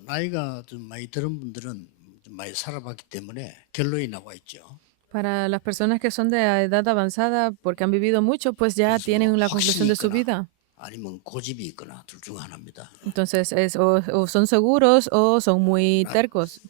나이가 좀 많이 들은 분들은 좀 많이 살아봤기 때문에 결론이 나와 있죠. Para las personas que son de edad avanzada, porque han vivido mucho, pues ya 그래서 뭐 tienen la conclusión 확신이 de su 있거나 vida. 아니면 고집이 있거나 둘 중 하나입니다. Entonces, o son seguros o son muy 나- tercos.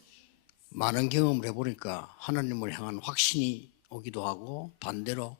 많은 경험을 해보니까 하나님을 향한 확신이 오기도 하고 반대로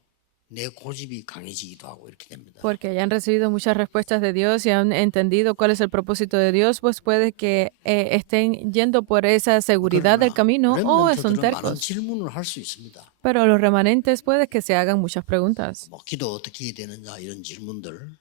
내 고집이 강해지기도 hago 이렇게 됩니다. Porque ya han recibido muchas respuestas de Dios y han entendido cuál es el propósito de Dios, pues puede que estén yendo por esa seguridad del 그러나 camino o son 렘넌트들은 많은 tercos. 질문을 할 수 있습니다. Pero los remanentes puede que se hagan muchas preguntas. 뭐 기도 어떻게 해야 되느냐 이런 질문들,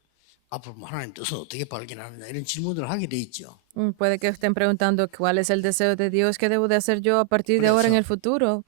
앞으로 뭐 하나님 뜻은 어떻게 발견하느냐 이런 질문들을 하게 돼 있죠. Puede que estén preguntando cuál es el deseo de Dios, qué debo de hacer yo a partir de ahora en 그래서 el futuro.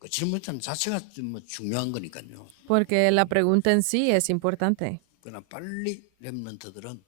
그 질문 자체가 좀 중요한 거니까요. Porque la pregunta en sí es importante. 그러나 빨리 렘넌트들은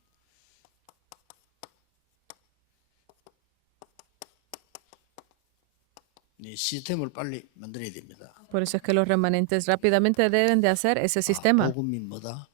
이 시스템을 빨리 만들어야 됩니다. Por eso es que los remanentes rápidamente deben de hacer ese sistema, 복음이 뭐다?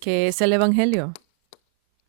que es el Evangelio.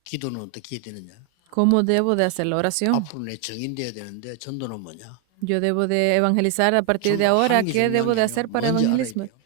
기도는 어떻게 해야 되느냐? ¿Cómo debo de hacer la oración? 앞으로 내 정인돼야 되는데 전도는 뭐냐? Yo debo de evangelizar a partir de ahora. 하는 게 ¿Qué 중요한 debo 게 de 아니고 hacer para 뭔지 알아야 evangelismo? 돼요.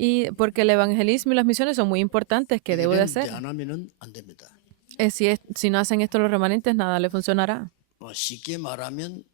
Y porque el evangelismo y las misiones son muy importantes, ¿qué debo de 렘넌트 hacer? 안 하면은 안 됩니다. Si no hacen esto los remanentes, nada le funcionará. 뭐 쉽게 말하면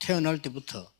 태어날 때부터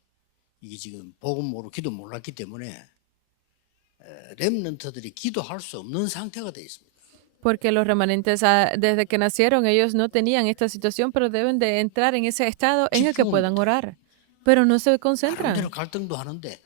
이게 지금 복음 모르고 기도 몰랐기 때문에 렘넌트들이 기도할 수 없는 상태가 돼 있습니다. Porque los remanentes, desde que nacieron, ellos no tenían esta situación, pero deben de entrar en ese estado en el que 집중을 puedan 못 해. orar. Pero no se 나름대로 concentran. 갈등도 하는데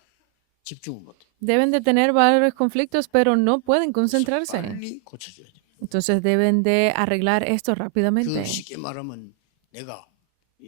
집중을 못 해. Deben de tener varios conflictos, pero no pueden 그래서 concentrarse. 빨리 고쳐줘야 돼. Entonces deben de arreglar esto 그 rápidamente. 쉽게 말하면 내가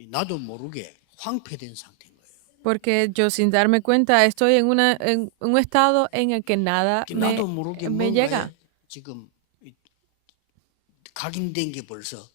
나도 모르게 황폐된 상태인 거예요. Porque yo sin darme cuenta estoy en un estado en el que nada 나도 모르게 me 뭔가에 llega. 지금 각인된 게 벌써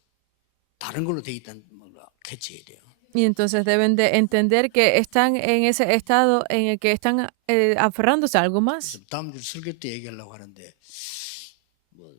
다른 걸로 돼 있다는 뭔가 캐치해야 돼요. Y entonces deben de entender que están en ese estado en el que están aferrándose a algo más. 그래서 다음 주 설교 때 얘기하려고 하는데 뭐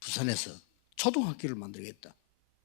부산에서 초등학교를 만들겠다.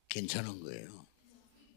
괜찮은 거예요.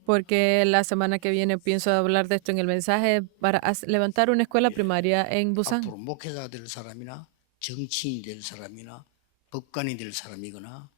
Porque la semana que viene pienso hablar de esto en el mensaje para levantar una escuela primaria en Busan. 앞으로 목회자 될 사람이나 정치인이 될 사람이나 법관이 될 사람이거나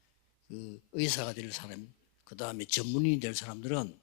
그 의사가 될 사람, 그 다음에 전문인이 될 사람들은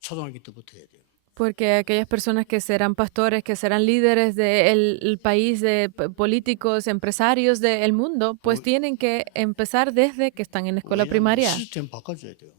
초등학교 때부터 해야 돼요. Porque aquellas personas que serán pastores, que serán líderes del país, de políticos, empresarios del mundo, pues tienen que empezar desde que están en la escuela 왜냐하면 primaria. 시스템 바꿔줘야 돼요.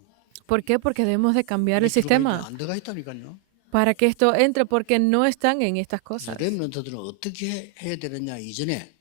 ¿Por qué? Porque debemos de cambiar el 들어가 있다, sistema 안 들어가 있다니까요. para que esto entre, porque no están en estas 그래서 cosas. 렘넌트들은 어떻게 해야 되느냐 이전에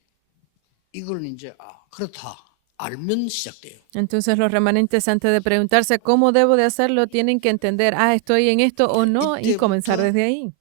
이걸 이제 그렇다 알면 시작돼요. Entonces los remanentes antes de preguntarse cómo debo de hacerlo, tienen que entender, estoy en esto o no, y comenzar desde ahí.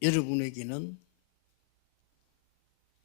여러분에게는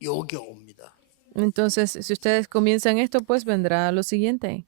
요게 옵니다. Entonces, si ustedes comienzan esto, pues vendrá lo siguiente.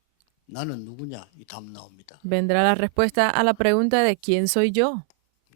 나는 누구냐 이 답 나옵니다. Vendrá la respuesta a la pregunta de quién soy yo.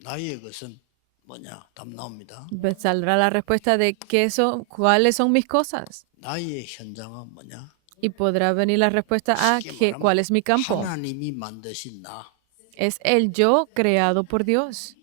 나의 것은 뭐냐 답 나옵니다. Saldrá la respuesta de cuáles son mis cosas. 나의 현장은 뭐냐? Y podrá venir la respuesta a 쉽게 cuál es mi 말하면 campo. 하나님이 만드신 나, Es el yo creado por Dios.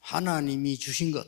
하나님이 주신 것,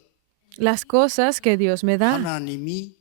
Las cosas que Dios me da. 하나님이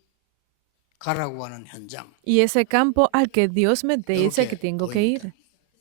가라고 하는 현장. Y ese campo al que Dios me dice 이렇게 que tengo que 보입니다. ir.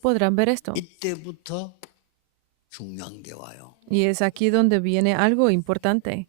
Podrán ver esto. 이때부터 중요한 게 와요. Y es aquí donde viene algo importante.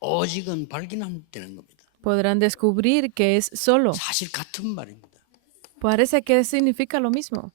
오직은 발견하면 되는 겁니다. Podrán descubrir que es solo. 사실 같은 말입니다. Parece que significa lo mismo,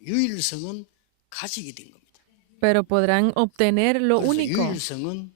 유일성은 가지게 된 겁니다. pero podrán obtener lo 그래서 único. 유일성은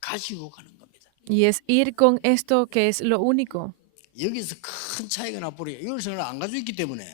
가지고 가는 겁니다. Y es ir con esto que es lo único. 여기서 큰 차이가 나버려요. 유일성을 안 가지고 있기 때문에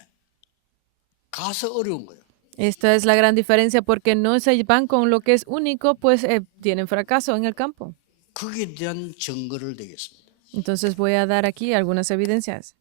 가서 어려운 거예요. Esta es la gran diferencia porque no se van con lo que es único, pues tienen fracaso en el campo. 거기에 대한 증거를 대겠습니다. Entonces voy a dar aquí algunas evidencias.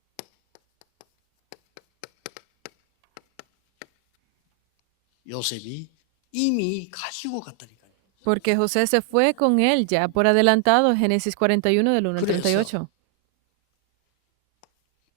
요셉이 이미 가지고 갔다니까요. Porque José se fue con él ya por adelantado, Génesis 41 del 1 al 그래서 38.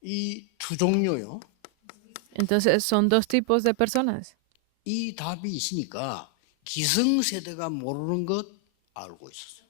이 두 종류요. Entonces son dos tipos de personas. 이 답이 있으니까 기성세대가 모르는 것 알고 있었어요.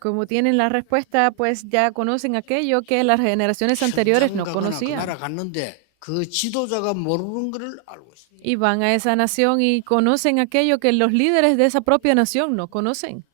Como tienen la respuesta, pues ya conocen aquello que las generaciones anteriores 현장 no 가거나 그 conocían. 나라 갔는데 그 지도자가 모르는 것을 알고 있어요. Y van a esa nación y conocen aquello que los líderes de esa propia nación no conocen.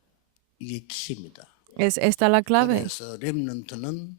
이게 키입니다. Es esta la clave. 그래서 렘넌트는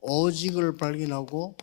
오직을 발견하고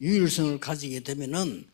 유일성을 가지게 되면은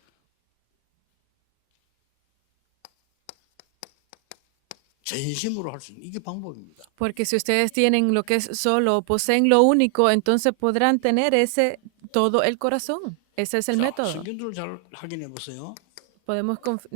전심으로 할 수 있는 이게 방법입니다. Porque si ustedes tienen lo que es solo, o poseen lo único, entonces podrán tener ese todo el corazón. Ese es el 자, método. 성경들을 잘 확인해 보세요.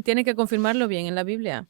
Tienen que confirmarlo bien en la Biblia.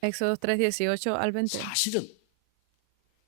Éxodo 3:18 al 20. 사실은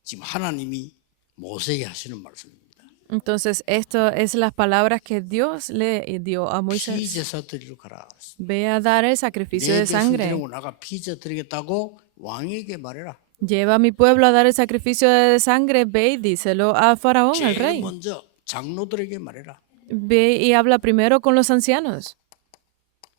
지금 하나님이 모세에게 하시는 말씀입니다. Entonces, esto es las palabras que Dios le dio a Moisés. 피제사 드리러 가라. Ve a dar el sacrificio 내 de 백성 sangre. 데리고 나가 피제 드리겠다고 왕에게 말해라. Lleva a mi pueblo a dar el sacrificio de sangre. Ve y díselo a Faraón, al 제일 rey. 먼저 장로들에게 말해라. Ve y habla primero con los ancianos.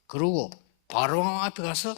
그러고 바로왕 앞에 가서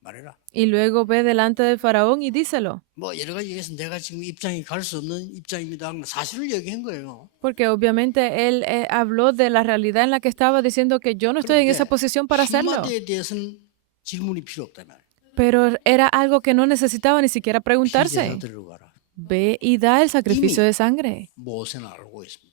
말해라. Y luego ve delante del Faraón y díselo. 뭐 여러 가지 얘기해서 내가 지금 입장이 갈 수 없는 입장입니다. 사실을 얘기한 거예요. Porque obviamente él habló de la realidad en la que estaba diciendo que yo no estoy en esa posición para hacerlo. 한마디에 대해서는 질문이 필요 없다 말. Pero era algo que no necesitaba ni siquiera preguntarse. 피제사 드리러 가라. Ve y da el sacrificio de sangre. 모세는 알고 있습니다.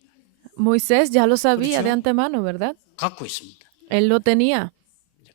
Moisés ya lo sabía 그렇죠? de antemano, ¿verdad? 갖고 있습니다. Él lo tenía.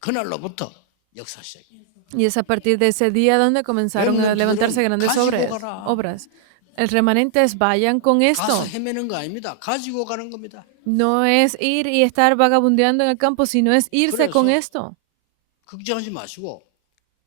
그날로부터 역사 시작이에요. Y es a partir de ese día donde comenzaron a levantarse grandes obras. El remanente es vayan con esto. 가서 헤매는 거 아닙니다. 가지고 가는 겁니다. No es ir y estar vagabundeando en el campo, sino es irse con esto. 걱정하지 마시고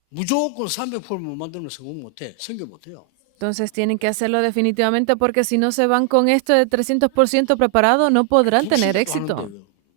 무조건 300% 못 만들면 성공 못해. 성교 못해요. Entonces tienen que hacerlo definitivamente porque si no se van con esto de 300% preparado, no podrán tener éxito.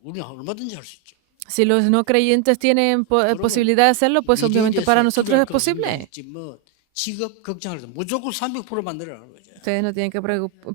우리는 얼마든지 할 수 있죠. Si los no creyentes tienen posibilidad de hacerlo, pues obviamente para nosotros es posible. 뭐 직업 걱정할 때 무조건 300% 만들어라는 거죠. Ustedes no tienen que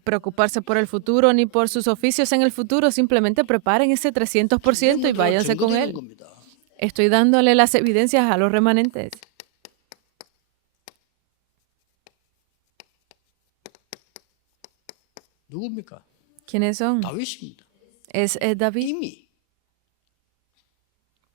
preocuparse por el futuro ni por sus oficios en el futuro. Simplemente preparen ese 300% y váyanse con él. Estoy dándole las evidencias a los remanentes. 누굽니까? ¿Quiénes son? 다윗입니다. Es David. 이미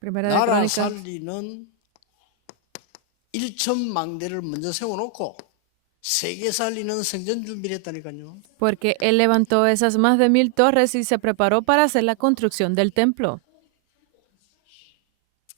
Primera de 나라 Crónicas. 살리는 1,000망대를 먼저 세워놓고 세계 살리는 성전 준비를 했다니까요. Porque él levantó esas más de 1000 torres y se preparó para hacer la construcción del templo.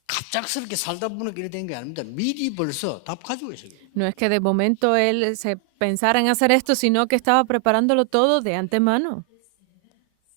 갑작스럽게 살다 보니까 이렇게 된 게 아닙니다. 미리 벌써 답 가지고 계세요. No es que de momento él se pensara en hacer esto, sino que estaba preparándolo todo de antemano.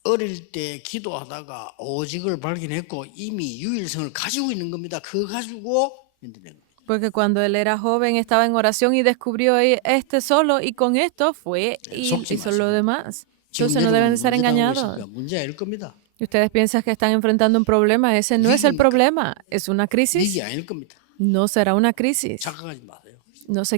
어릴 때 기도하다가 오직을 발견했고 이미 유일성을 가지고 있는 겁니다. 그거 가지고 만드는 겁니다. Porque cuando él era joven estaba en oración y descubrió este solo y con esto fue y hizo lo demás. Entonces no deben ser engañados. 문제가 아닐 겁니다. Y ustedes piensan que están enfrentando un problema. Ese no es el problema. Es una crisis. 위기 아닐 겁니다. No será una crisis. 착각하지 마세요. No se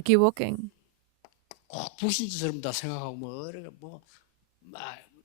equivoquen. 꼭 불신자처럼 다 생각하고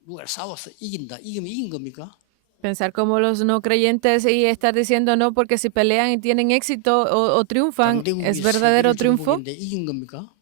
누가 싸워서 이긴다. 이기면 이긴 겁니까? Pensar como los no creyentes y estar diciendo no porque si pelean y tienen éxito o triunfan, ¿es verdadero triunfo? 이긴 겁니까?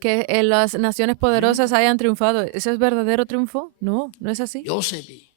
Que las naciones poderosas hayan triunfado, ¿eso es verdadero triunfo? No, no es así. 요셉이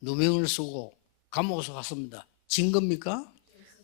누명을 쓰고 감옥에서 갔습니다. 진 겁니까?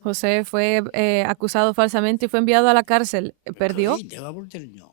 José fue acusado falsamente y fue enviado a la cárcel. ¿Perdió? 내가 볼 때는요.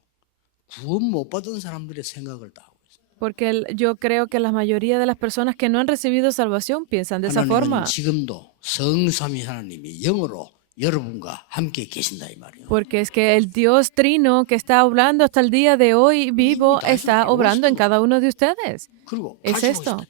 구원 못 받은 사람들의 생각을 다 하고 있어요. Porque yo creo que la mayoría de las personas que no han recibido salvación piensan de esa forma. 하나님은 지금도 성삼위 하나님이 영으로 여러분과 함께 계신다 이 말이에요. Porque es que el Dios Trino que está obrando hasta el día de hoy vivo está obrando en cada uno de ustedes. 그리고 Es 가지고 esto. 있다.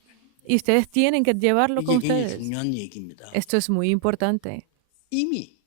Y ustedes tienen que llevarlo con 이게 굉장히 ustedes. 중요한 얘기입니다. Esto es muy importante. 이미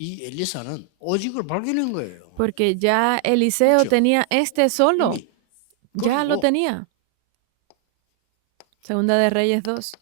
이 엘리사는 오직을 발견한 거예요. Porque ya Eliseo 그렇죠. tenía este solo. 이미. Ya lo 그리고 tenía. Segunda de Reyes 2.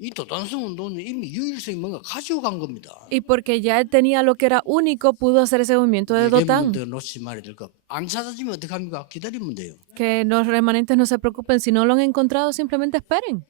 이 도단성 운동은 이미 유일성이 뭔가 가지고 간 겁니다. Y porque ya él tenía lo que era único, pudo hacer ese movimiento de Dotán. 렘넌트 놓치지 말아야 될 거. 안 찾아지면 어떻게 합니까? 기다리면 돼요. Que los remanentes no se preocupen, si no lo han encontrado, simplemente esperen.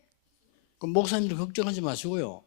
그 목사님들 걱정하지 마시고요.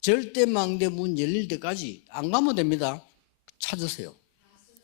절대 망대 문 열릴 때까지 안 가면 됩니다. 찾으세요.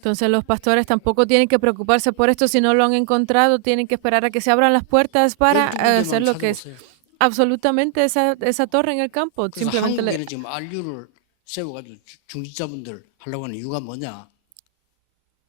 Entonces los pastores tampoco tienen que preocuparse por esto, si no lo han encontrado, tienen que esperar a que se abran las puertas para 12군데만 hacer lo que es 찾아보세요. absolutamente esa torre en el campo. 그래서 Simplemente 한국에는 지금 RU를 세워가지고 중직자분들 하려고 하는 이유가 뭐냐?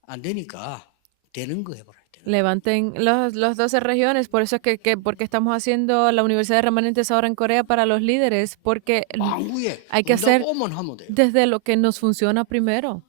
안 되니까 되는 거 해봐라. levanten los 12 regiones. Por eso es porque estamos haciendo la Universidad de Remanentes ahora en Corea para los líderes, porque 망구에 hay que 응답 hacer 오면 하면 돼요. desde lo que nos funciona primero.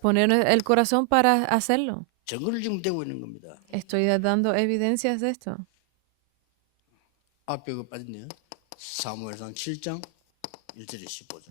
Poner el corazón para hacerlo. 저거를 지금 되고 있는 겁니다. Estoy dando evidencias de esto. 앞에 그 빠졌네요. 사무엘상 7장 1절에 15절.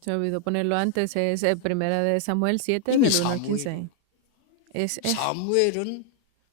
Se olvidó ponerlo antes, es primera de Samuel 7, 이미 del 1 al 사무엘. 15. Es 사무엘은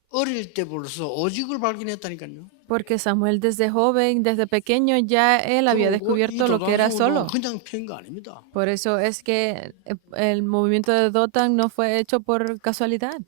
어릴 때 벌써 오직을 발견했다니까요. porque Samuel desde joven, desde pequeño, ya él había 그리고 이 descubierto lo que era solo. 도단성운동은 그냥 팬 거 아닙니다. Por eso es que el movimiento de Dothan no fue hecho por casualidad.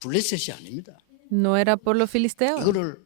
블레셋이 아닙니다. No era por los filisteos. 이거를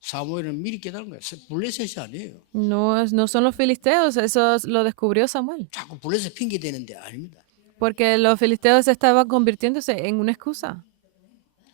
사무엘은 미리 깨달은 거예요. 블레셋이 아니에요. No son los filisteos, eso lo descubrió Samuel. 자꾸 블레셋 핑계 대는데 아닙니다. Porque los filisteos estaban convirtiéndose en una excusa.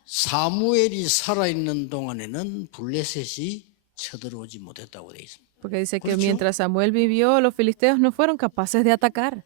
사무엘이 살아있는 동안에는 블레셋이 쳐들어오지 못했다고 돼 있습니다. Porque dice que 그렇죠? mientras Samuel vivió, los filisteos no fueron capaces de atacar.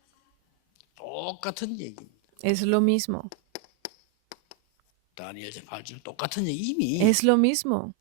똑같은 얘기입니다. Es lo mismo. 다니엘서 8절 똑같은 얘기 이미 Es lo mismo.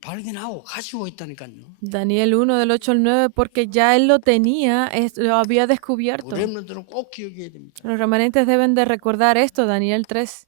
발견하고 가지고 있다니까요. Daniel 1 del 8 al 9, porque ya él lo tenía, lo había descubierto. 렘넌트는 꼭 기억해야 됩니다. Los remanentes deben de recordar esto, Daniel 3.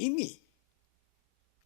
이미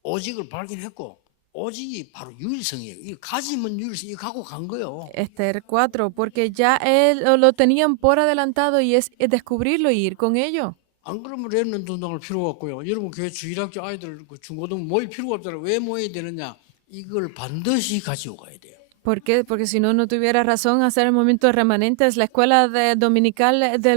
오직을 발견했고 오직이 바로 유일성이에요. 이 가지면 유일성, 이 갖고 간 거예요. Esther 4, porque ya él lo tenían por adelantado y es descubrirlo y ir con ello. 안 그러면 렘넌트 운동할 필요가 없고요. 여러분 교회 주일학교 아이들 중고등 모일 필요가 없잖아요. 왜 모여야 되느냐? 이걸 반드시 가지고 가야 돼요. ¿Por qué? Porque si no, no tuviera razón hacer el movimiento de remanentes, la escuela dominical de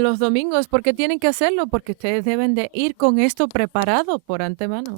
los domingos. ¿Por qué tienen que hacerlo? Porque ustedes deben de ir con esto preparado por antemano.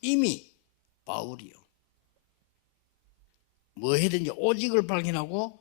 이미 바울이요. 뭐 해든지 오직을 발견하고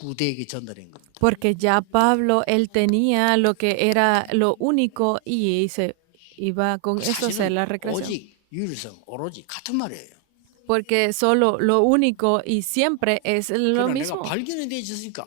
후대에게 전달한 겁니다. Porque ya Pablo, él tenía lo que era lo único y se iba con eso a hacer la 사실은 recreación. 오직, 유일성, 오로지 같은 말이에요. Porque solo lo único y siempre es lo 그러나 mismo. 내가 발견이 돼 있었으니까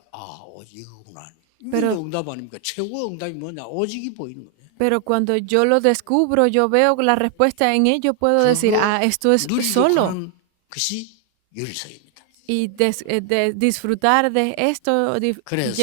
오직 이거구나. Pero- 이게 응답 아닙니까? 최고의 응답이 뭐냐? 오직이 보이는 거예요. Pero cuando yo lo descubro, yo veo la respuesta en ello, puedo decir, esto es 누리고 solo. 가는 것이 유일성입니다. Y de disfrutar de esto 그래서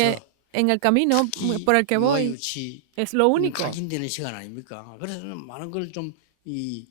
en el camino por el que voy 유아유치 es lo único. 각인되는 시간 아닙니까? 그래서 많은 걸 좀 이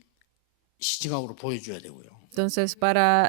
시청학으로 보여줘야 되고요. Entonces, para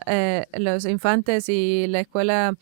los infantes y la escuela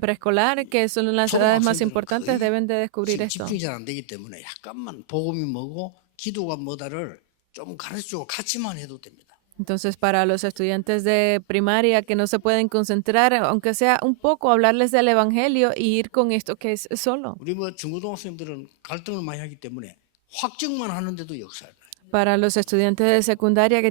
preescolar, que son las edades más importantes, deben de descubrir esto. 집중이 잘 안 되기 때문에 약간만 복음이 뭐고 기도가 뭐다를 좀 가르쳐주고 같이만 해도 됩니다. Entonces, para los estudiantes de primaria que no se pueden concentrar, aunque sea un poco, hablarles del evangelio y ir con esto que es solo. 우리 뭐 중고등학생들은 갈등을 많이 하기 때문에 확정만 하는데도 역사를 해요. Para los estudiantes de secundaria que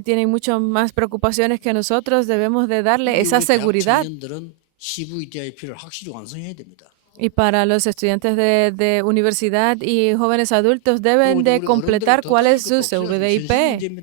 tienen mucho más preocupaciones que nosotros, debemos de darle esa seguridad. 청년들은 CVDIP를 확실히 완성해야 됩니다. Y para los estudiantes de universidad y jóvenes adultos deben de completar cuál es su CVDIP.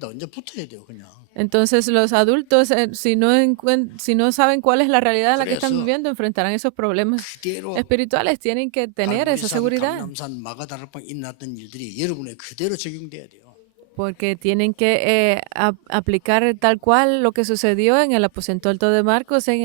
언제 붙어야 돼요, 그냥. Entonces los adultos, si no saben cuál es la realidad en la que están viviendo, enfrentarán esos problemas 그대로 espirituales. Tienen que tener esa seguridad. 감남산, 마가다락방 일어났던 일들이 여러분에 그대로 적용돼야 돼요. Porque tienen que aplicar tal cual lo que sucedió en el aposento alto de Marcos, en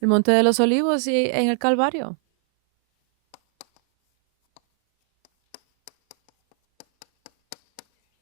el Monte de los Olivos y en el Calvario.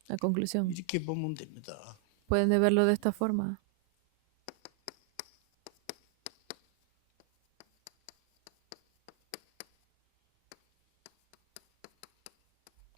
La conclusión. 이렇게 보면 됩니다. Pueden verlo de esta forma.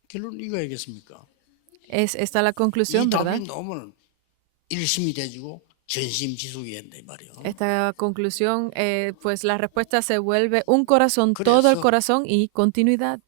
결론 이거야겠습니까? Es esta la 이 conclusión, ¿verdad? 답이 나오면 일심이 돼지고 전심지속이 된다 이 말이에요. Esta conclusión, pues la respuesta se vuelve un corazón, todo el 그래서 corazón y continuidad.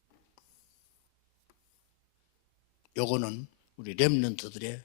요거는 우리 렘넌트들의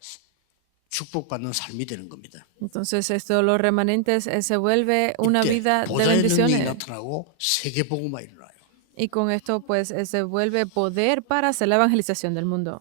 축복받는 삶이 되는 겁니다. Entonces esto, los remanentes, se vuelve una 이때 vida de 보좌의 능력이 bendiciones. 나타나고 세계복음화 일어나요. Y con esto, pues, se vuelve poder para hacer la evangelización del mundo.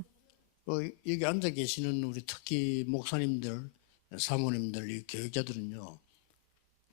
여기 앉아 계시는 우리 특히 목사님들, 사모님들, 이 교육자들은요,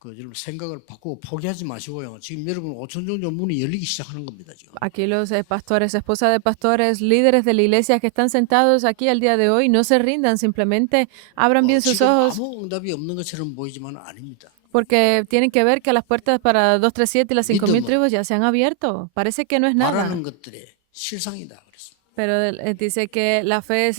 여러분 생각을 바꾸고 포기하지 마시고요. 지금 여러분 5천 종교 문이 열리기 시작하는 겁니다. 지금. Aquí los pastores, esposas de pastores, líderes de la iglesia que están sentados aquí al día de hoy, no se rindan, simplemente abran bien sus 지금 ojos, 아무 응답이 없는 것처럼 보이지만 아닙니다. porque tienen que ver que las puertas para 237 y las 5,000 믿음은 tribus ya se han abierto. Parece que no es nada, 바라는 것들의 실상이다 그랬습니다. pero dice que la fe es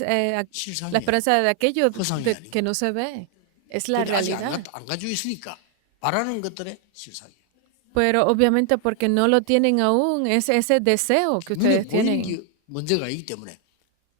la 실상이에요. esperanza de aquello 허상이 아니고. que no se ve. Es la 근데 아직 realidad. 안 가지고 있으니까 바라는 것들의 실상이에요. Pero obviamente porque no lo tienen aún, es ese deseo que 눈에 ustedes 보이는 tienen. 게 문제가 있기 때문에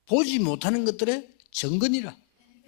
보지 못하는 것들의 정근이라.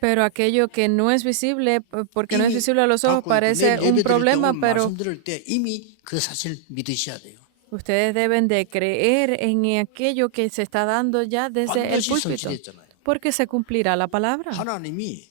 Pero aquello que no es visible, porque no es 이미 visible a los ojos, 갖고 있고 parece 내일 un 예배 드릴 때 problema, 오늘 pero 말씀 들을 때 이미 그 사실 믿으셔야 돼요. ustedes deben de creer en aquello que se está dando ya desde el 반드시 púlpito, 성취됐잖아요. porque se cumplirá la palabra. 하나님이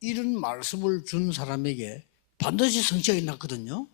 이런 말씀을 준 사람에게 반드시 성취가 났거든요.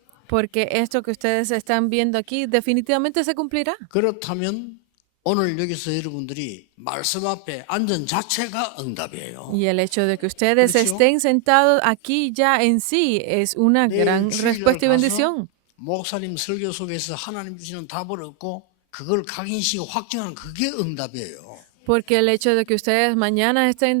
Porque esto que ustedes están viendo aquí definitivamente se cumplirá. 그렇다면 오늘 여기서 여러분들이 말씀 앞에 앉은 자체가 응답이에요. Y el hecho de que ustedes 그렇죠? estén sentados aquí ya en sí es una gran 내일 respuesta y 주일날 bendición. 가서 목사님 설교 속에서 하나님 주시는 답을 얻고 그걸 각인시키고 확증하는 그게 응답이에요. Porque el hecho de que ustedes mañana estén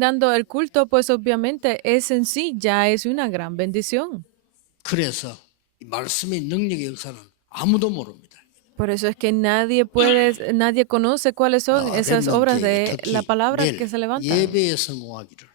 dando el culto, pues obviamente es en sí ya es una gran bendición. 그래서 이 말씀의 능력의 역사는 아무도 모릅니다. Por eso es que nadie conoce cuáles son esas obras de la palabra 내일 que se levantan. 예배에 성공하기를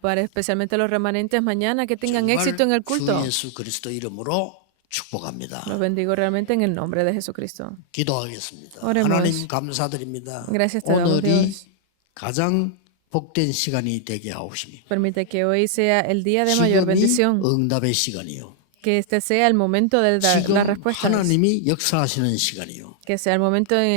Para especialmente los remanentes mañana que tengan 정말 éxito en el 주 culto. 예수 그리스도 이름으로 축복합니다. Los bendigo realmente en el nombre de Jesucristo. 기도하겠습니다. Oremos. 하나님 감사드립니다. Gracias te damos, 오늘이 Dios. 가장 복된 시간이 되게 하옵시며 Permite que hoy sea el día de mayor 지금이 bendición. 응답의 시간이요. Que este sea el momento de dar 지금 las respuestas. 하나님이 역사하시는 시간이요. Que sea el momento en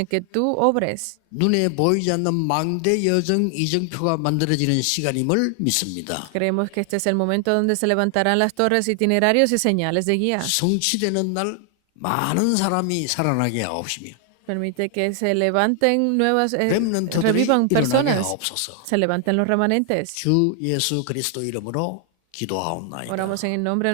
el que tú obres. 눈에 보이지 않는 망대 여정 이정표가 만들어지는 시간임을 믿습니다. Creemos que este es el momento donde se levantarán las torres, itinerarios y señales de guía. 성취되는 날 많은 사람이 살아나게 하옵시며 Permite que se levanten nuevas, 렘넌트들이 revivan 일어나게 personas, 하옵소서. se levanten los remanentes. 주 예수 그리스도 이름으로 기도하옵나이다. Oramos en el nombre de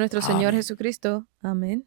nuestro Señor Amén. Jesucristo. Amén.